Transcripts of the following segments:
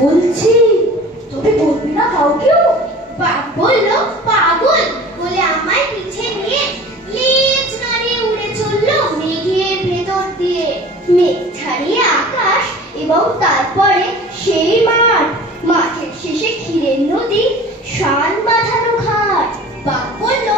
বলছি, তবে বলবি না কাউকেও? বাঘ বলল, পাগল বলে আমায় পিঠে নিয়ে লেজ নাড়িয়ে উড়ে চললো মেঘের ভেতর দিয়ে। মেঘ ছাড়িয়ে আকাশ এবং তারপরে সেই মাঠ, মাঠের শেষে ক্ষীরের নদী, শান বাঁধানো ঘাট। বাঘ বলল,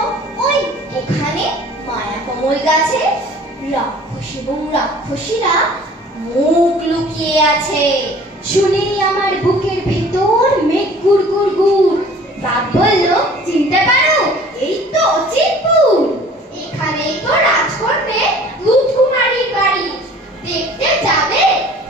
ওই ওখানে মায়া কমল গাছে রাক্ষস এবং রাক্ষসীরা মুখ লুকিয়ে আছে। শুনেই আমার বুকের ভেতর মেঘ গুড় গুড় গুড়। বাঘ বলল, চিনতে পারো? এই তো অচিনপুর। এখানেই তো রাজ করবে দুধকুমারীর বাড়ি। দেখতে যাবে?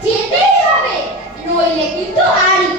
যেতেই হবে, নইলে কিন্তু আড়ি।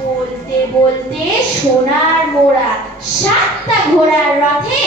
বলতে বলতে সোনার মোড়া 7টা ঘোড়ার রথে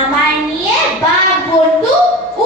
আমায় নিয়ে বাঘ বন্ধু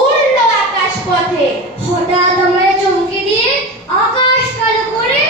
উড়ল আকাশ পথে। হঠাৎ আমায় চমকে দিয়ে আকাশ কালো করে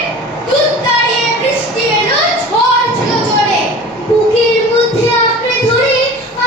দুধ দাঁড়িয়ে বৃষ্টি এলো ঝড় ছিল জোরে। বুকের মধ্যে আঁকড়ে ধরে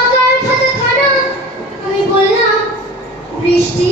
আকার খাতা খানা। আমি বললাম, বৃষ্টি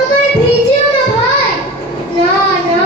আমায় ভিজিও না ভাই। না না।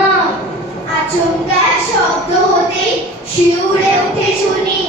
আচমকা শব্দ হতেই শিউরে উঠে শুনি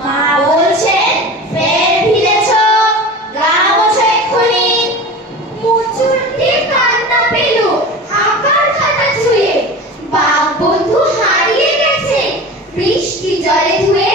মা বলছেন, ফের ভিজেছ, গা মোছো এক্ষুনি। মোচড় দিয়ে কান্না পেল আকার খাতা ছুঁয়ে। বাঘ বন্ধু হারিয়ে গেছে বৃষ্টি জলে ধুয়ে।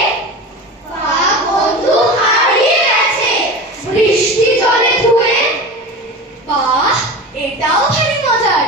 বাঘ বন্ধু হারিয়ে গেছে বৃষ্টি জলে ধুয়ে। বাহ, এটাও ভারী মজার।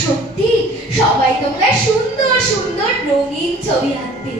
সত্যি সবাই তোমরা সুন্দর সুন্দর রঙিন ছবি আঁকবে।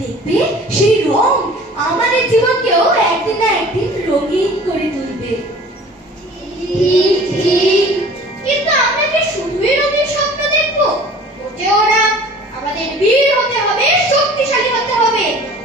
দেখবে সেই রং আমাদের জীবনকেও একদিন না একদিন রঙিন করে তুলবে। ঠিক ঠিক। কিন্তু আমরা কি শুধুই রঙিন স্বপ্ন দেখবো? মোটেও না। আমাদের বীর হতে হবে, শক্তিশালী হতে হবে,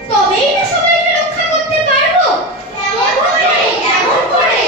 তবেই না সবাইকে রক্ষা করতে পারবো। কেমন করে? কেমন করে?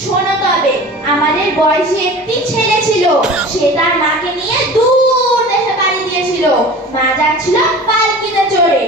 শোনো তবে, আমাদের বয়সী একটি ছেলে ছিল। সে তার মাকে নিয়ে দূর দেশে পাড়ি দিয়েছিল। মা যাচ্ছিল পালকিতে চড়ে,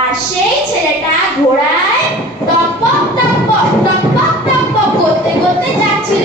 আর সেই ছেলেটা ঘোড়ায় টপক টপক টপক টপক করতে করতে যাচ্ছিল।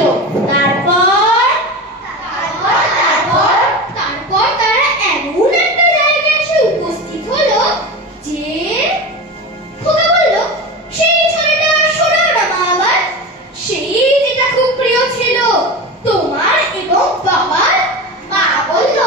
তারপর তারপর তারা এমন একটা জায়গায় এসে উপস্থিত হলো যে খোকা বলল, সেই ছেলেটা শোনাও না মা আবার, সেই যেটা খুব প্রিয় ছিল তোমার এবং বাবার। মা বলল,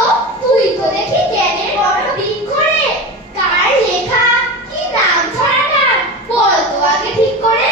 তুই তো দেখি জ্ঞানের বড় বৃক্ষ রে। কার লেখা, কি নাম ধরা তার, বল তো আগে ঠিক করে।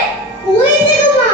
ওই দেখো মা,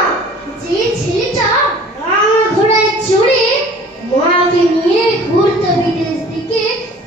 যে ছেলেটা ঘোড়ায় চড়ে মাকে নিয়ে ঘুরতো বিদেশ দিকে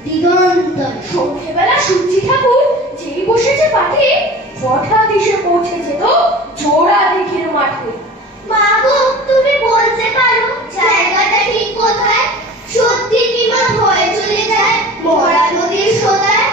দিগন্তর। সন্ধ্যেবেলা সূর্যি ঠাকুর যেই বসেছে পাঠে, হঠাৎ এসে পৌঁছেছে তো জোড়া দিঘির মাঠে। মা গো, তুমি বলতে পারো জায়গাটা ঠিক কোথায়? সত্যি কিংবা ভয়ে চলে যায় মরা নদীর সোতায়?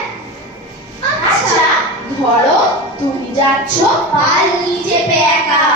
আচ্ছা, ধরো তুমি যাচ্ছ পাল নিচে একা,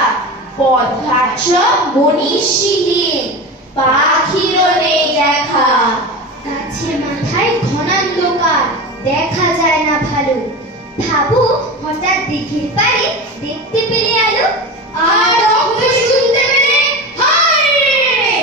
পথ ঘাটছ মনীষীহীন, পাখিরও নেই দেখা। গাছের মাথায় ঘনান্ধকার, দেখা যায় না ভালো। ভাবো হঠাৎ দিঘির পাড়ে দেখতে পেলে আলো, আর রক্ত শুনতে পেলে হায় রে।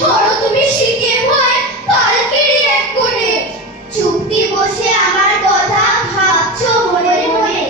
হরো তুমি শিখে ভয় পালকেরই এক কোণে। চুপটি বসে আমার কথা ভাবছো মনে মনে।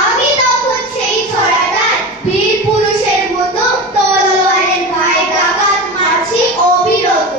আমি তখন সেই ছড়াটার বীর পুরুষের মতো তলোয়ারের গায়ে ডাকাত মারছি অবিরত।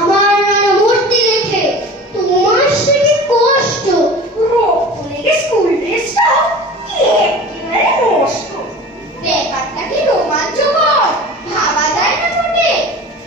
আমার মূর্তি দেখে তোমার সে কি কষ্ট। রক্ত লেগে স্কুল ড্রেসটাও একেবারে নষ্ট। ব্যাপারটা কি রোমাঞ্চকর, ভাবা যায় না মোটে।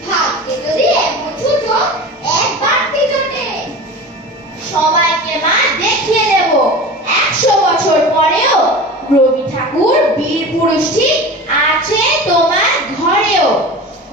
ভাগ্যে যদি এমন সুযোগ একবারটি জোটে। সবাইকে মা দেখিয়ে দেব, 100 বছর পরেও রবি ঠাকুর বীর পুরুষটি আছে তোমার ঘরেও।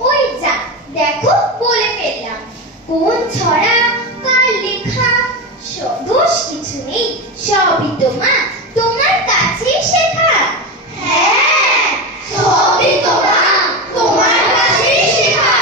ওই যা দেখো, বলে ফেললাম। কোন ছড়া, কার লেখা, দোষ কিছু নেই, সবই তো মা তোমার কাছেই শেখা। হ্যাঁ, সবই তো মা তোমার কাছেই শেখা।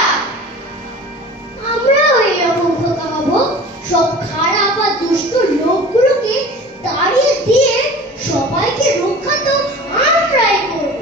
আমরাও এরকম খোকা হবো, সব খারাপ আর দুষ্ট লোকগুলোকে তাড়িয়ে দিয়ে সবাইকে রক্ষা তো আমরাই করব।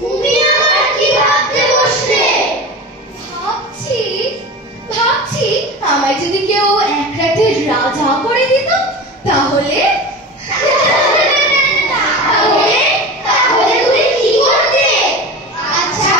তুমি আবার কি ভাবতে বসলে? ভাবছি আমায় যদি কেউ একটা রাতে রাজা করে দিত তাহলে তাহলে তুমি কি করতে? আচ্ছা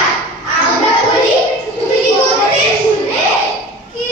আমরা বলি, তুমি কি করতে শুনবে? কি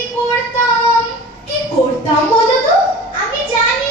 করতাম বলো তো? আমি জানি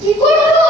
কি করতো?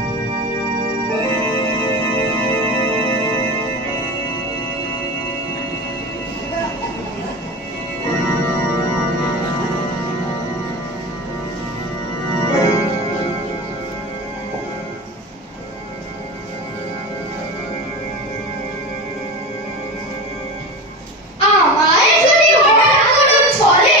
আমায় যদি হঠাৎ কোনো ছলে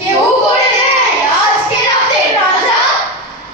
কেউ করে দেয় আজকে রাতের রাজা,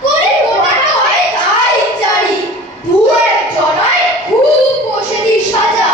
করে গোটাটা হয় তাই জানি, দু এক জনায় খুব বসে দি সাজা।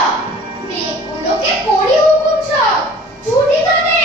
মেয়েগুলোকে করি হুকুম সব, ছুটি তো দে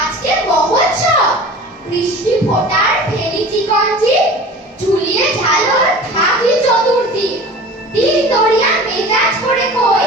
আজকে মহোৎসব। বৃষ্টি ফোটার ফেলিছি কঞ্চি, ঝুলিয়ে ঝালর থাকি চতুর্দিক। দিন দরিয়া মেজাজ করে কই,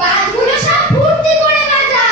বাঁধগুলো সব ফুর্তি করে বাজা।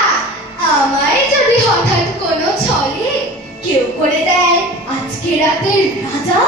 আমায় যদি হঠাৎ কোনো ছলে কেউ করে দেয় আজকে রাতের রাজা,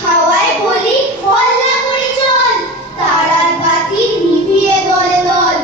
হাওয়ায় বলি হল্লা করে চল, তারার বাতি নিভিয়ে দলে দল।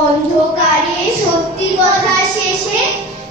অন্ধকারে সত্যি কথা শেষে,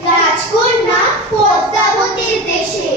রাজকন্যা পদ্মাবতীর দেশে।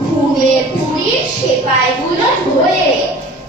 ঘুমে পুরীর সেপাইগুলো ধরে,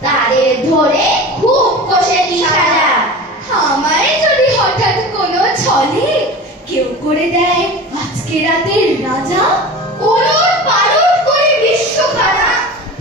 তাদের ধরে খুব কষে দি সাজা। আমায় যদি হঠাৎ কোনো ছলে কেউ করে দেয় আজকে রাতের রাজা, ওলট পালট করে বিশ্বখানা,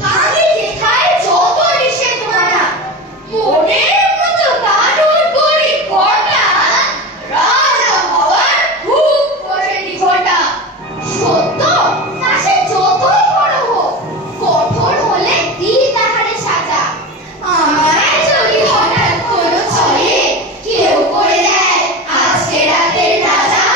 ভাঙে যেথায় যত নিষেধ মানা। মনের মতো দারুণ করি কটা, রাজা হওয়ার খুব বসে দি ঘটা। সত্য তা সে যতই বড় হোক, কঠোর হলে দি তাহারে সাজা। আমায় যদি হঠাৎ কোনো ছলে কেউ করে দেয় আজকে রাতের রাজা।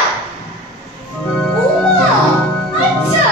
ওমা, আচ্ছা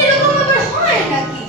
এরকম আবার হয় নাকি?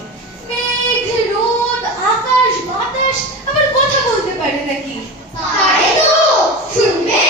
মেঘ, রোদ, আকাশ, বাতাস আবার কথা বলতে পারে নাকি? আরে তো শুনবে?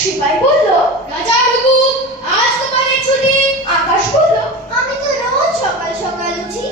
সিপাই বলল, রাজার হুকুম, আজ তোমাদের ছুটি। আকাশ বলল, আমি তো রোজ সকাল সকাল উঠি,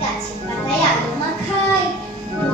গাছের পাতায় আলো মাখাই,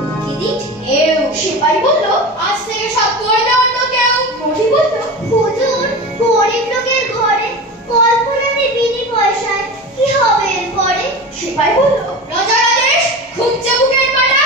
নদীকে দিই ঢেউ। সিপাই বলল, আজ থেকে সব করবে অন্য কেউ। মঠি বলল, হুজুর, গরিব লোকের ঘরে কল্পনা বিনি পয়সায় কি হবে এরপরে? সিপাই বলল, রাজার আদেশ, খুঁজছে বুকের পাটা,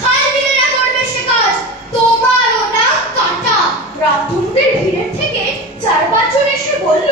খাল দিলে না করবে সে কাজ, তোমার ওটা কাটা। রামধনুদের ভিড়ের থেকে 4-5 জন এসে বলল,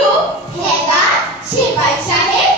হ্যাঁ গা সিপাই সাহেব,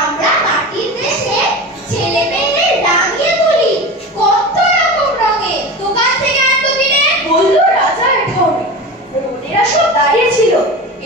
আমরা মাটির দেশে ছেলে মেয়েদের রাঙিয়ে তুলি, কত রকম রঙে, দোকান থেকে আনতো কিনে। বলল রাজা ঢঙে। রোদেরা সব দাঁড়িয়ে ছিল,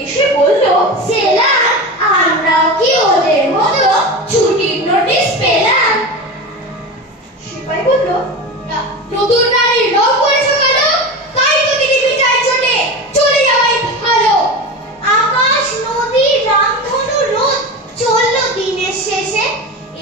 এসে বলল, সেলাম, আমরাও কি ওদের মতো ছুটির নোটিশ পেলাম? সিপাই বলল, নতুন গাড়ির রং করেছো কেন? তাই তো দিদি চাই চটে চলে যাওয়াই ভালো। আকাশ, নদী, রামধনু, রোদ চলল দিনের শেষে,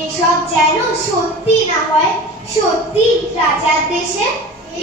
এসব যেন সত্যি না হয় সত্যি রাজার দেশে।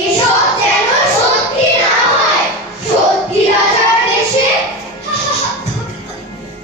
এসব যেন সত্যি না হয় সত্যি রাজার দেশে।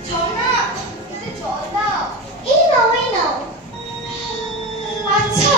ঝর্ণা, জল দাও। এই নাও। আচ্ছা,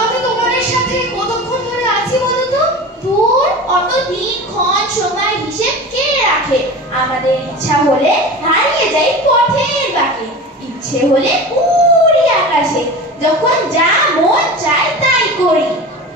আমি তোমাদের সাথে কতক্ষণ ধরে আছি বলো তো? দূর, অত দিন ক্ষণ সময় হিসেব কে রাখে? আমাদের ইচ্ছা হলে হারিয়ে যাই পথের বাঁকে, ইচ্ছে হলে উড়ি আকাশে, যখন যা মন চায় তাই করি।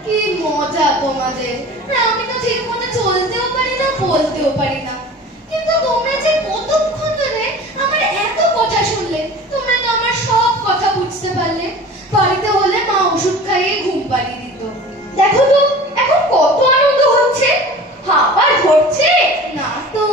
কি মজা তোমাদের! আমি তো ঠিক মতো চলতেও পারি না, বলতেও পারি না, কিন্তু তোমরা যে কতক্ষণ ধরে আমার এত কথা শুনলে, তোমরা তো আমার সব কথা বুঝতে পারলে। বাড়িতে হলে মা ওষুধ খাইয়ে ঘুম পাড়িয়ে দিত। দেখো তো এখন কত আনন্দ হচ্ছে, হাওয়া ধরছে না তো,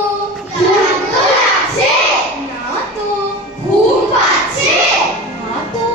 ক্লান্ত লাগছে না তো, ঘুম পাচ্ছে না তো।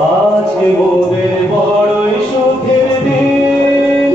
আজকে মোদের বড়ই সুখের দিন,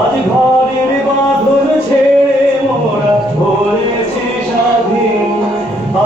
আজ ঘরের বাঁধন ছেড়ে মোরা হয়েছি স্বাধীন,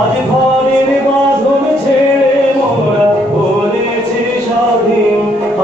আজ ঘরের বাঁধন ছেড়ে মোরা হয়েছি স্বাধীন,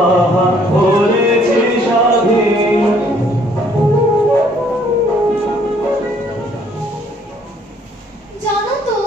আহা হয়েছি স্বাধীন। জানো তো,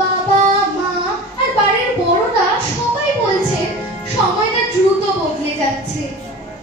বাবা মা আর বাড়ির বড়রা সবাই বলছে সময়টা দ্রুত বদলে যাচ্ছে,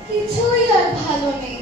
কিছুই আর ভালো নেই।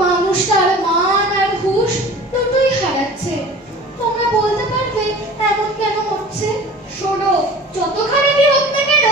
মানুষ তার মান আর হুঁশ দুটোই হারাচ্ছে। তোমরা বলতে পারবে এমন কেন হচ্ছে? শোনো, যত খারাপই হোক না কেন,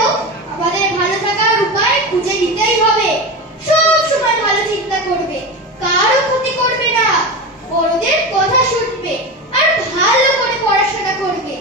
আমাদের ভালো থাকার উপায় খুঁজে নিতেই হবে। সব সময় ভালো চিন্তা করবে, কারো ক্ষতি করবে না, বড়দের কথা শুনবে আর ভালো করে পড়াশোনা করবে,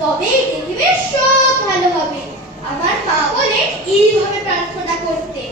তবেই দেখবে সব ভালো হবে। আমার মা বলে এইভাবে প্রার্থনা করতে।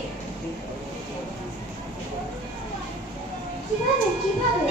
কিভাবে কিভাবে?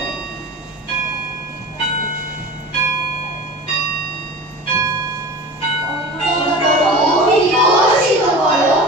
বিকশিত করো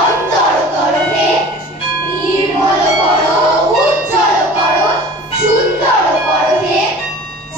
অন্তর তরফে, নির্মল করো উজ্জ্বল করো সুন্দর করো হে,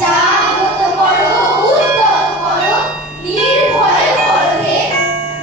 জাগ্রত করো উদ্যত করো নির্ভয় করো হে,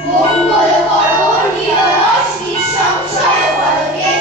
মঙ্গল করো নিরলস নিঃসংশয় করো হে,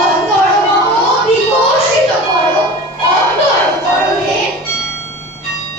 অন্তরমহ বিকশিত করো অন্তর করো হে।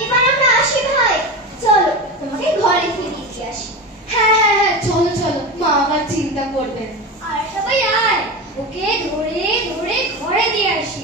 এবার আমরা আসি ভাই, চলো তোমাকে ঘরে ফিরিয়ে দিয়ে আসি। হ্যাঁ হ্যাঁ হ্যাঁ, চলো চলো, মা আবার চিন্তা করবেন। আর সবাই আয়, ওকে ধরে ধরে ঘরে দিয়ে আসি।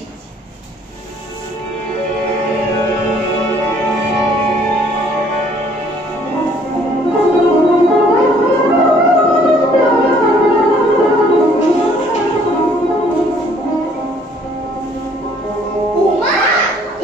ওমা,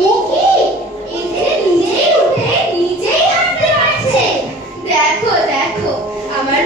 এ কি? এদের নিজেই উঠে নিজেই হাঁটতে পারছে। দেখো দেখো, আমার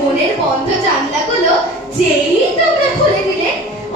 মনের বন্ধ জানলাগুলো যেই তোমরা খুলে দিলে,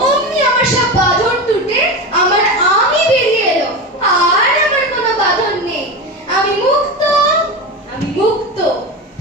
অমনি আমার সব বাঁধন টুটে আমার আমি বেরিয়ে এলো। আর আমার কোনো বাঁধন নেই, আমি মুক্ত, আমি মুক্ত।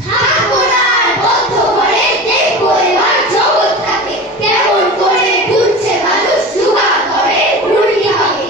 থাকবো না আর বদ্ধ ঘরে, দেখবো এবার জগৎটাকে কেমন করে ঘুরছে মানুষ জোগাড় করে ঘুরলি হবে।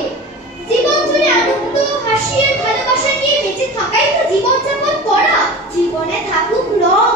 জীবন জুড়ে আনন্দ হাসি আর ভালোবাসা নিয়ে বেঁচে থাকাই তো জীবনযাপন করা। জীবনে থাকুক রং,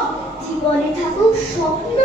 জীবনে থাকুক স্বপ্ন,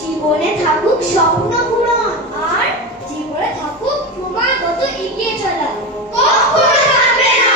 জীবনে থাকুক স্বপ্ন পূরণ, আর জীবনে থাকুক ক্রমাগত এগিয়ে চলা। কখনো থামবে না।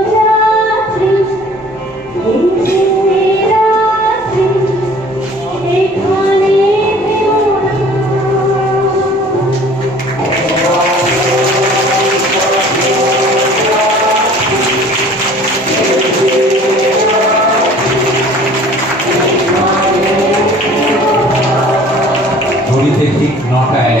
ঘড়িতে ঠিক 9টায়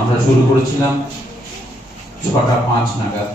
আমরা শুরু করেছিলাম, 6টা 5 নাগাদ।